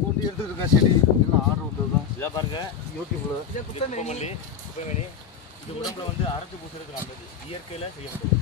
கூண்டி எடுத்துருக்க செடி எல்லாம் ஆர்டர் வந்தது தான். இதாக பாருங்க யூடியூப்ல குப்பைமேனி இது உடம்புல வந்து அரைச்சி பூசுறதுக்கு நல்லது, இயற்கையில் செய்யப்பட்டது.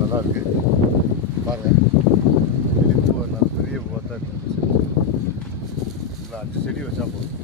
நல்லா இருக்கு பாருங்க. வெளிப்பூ நல்ல பெரிய பூவாக தான் இருக்கு. இல்லை 5 செடி வச்சா போதும்.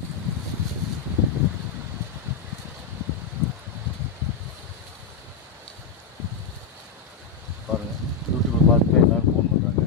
பாருங்க யூடியூப்பில் பார்த்துட்டு எல்லோரும் ஃபோன் பண்ணுறாங்க.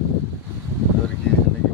இது வரைக்கும் இன்றைக்கி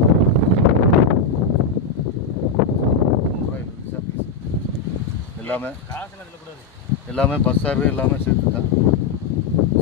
எல்லாமே பஸ் சார்ஜ் எல்லாமே சேர்த்து தான்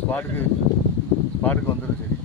ஸ்பாட்டுக்கு வந்துடும் சரி.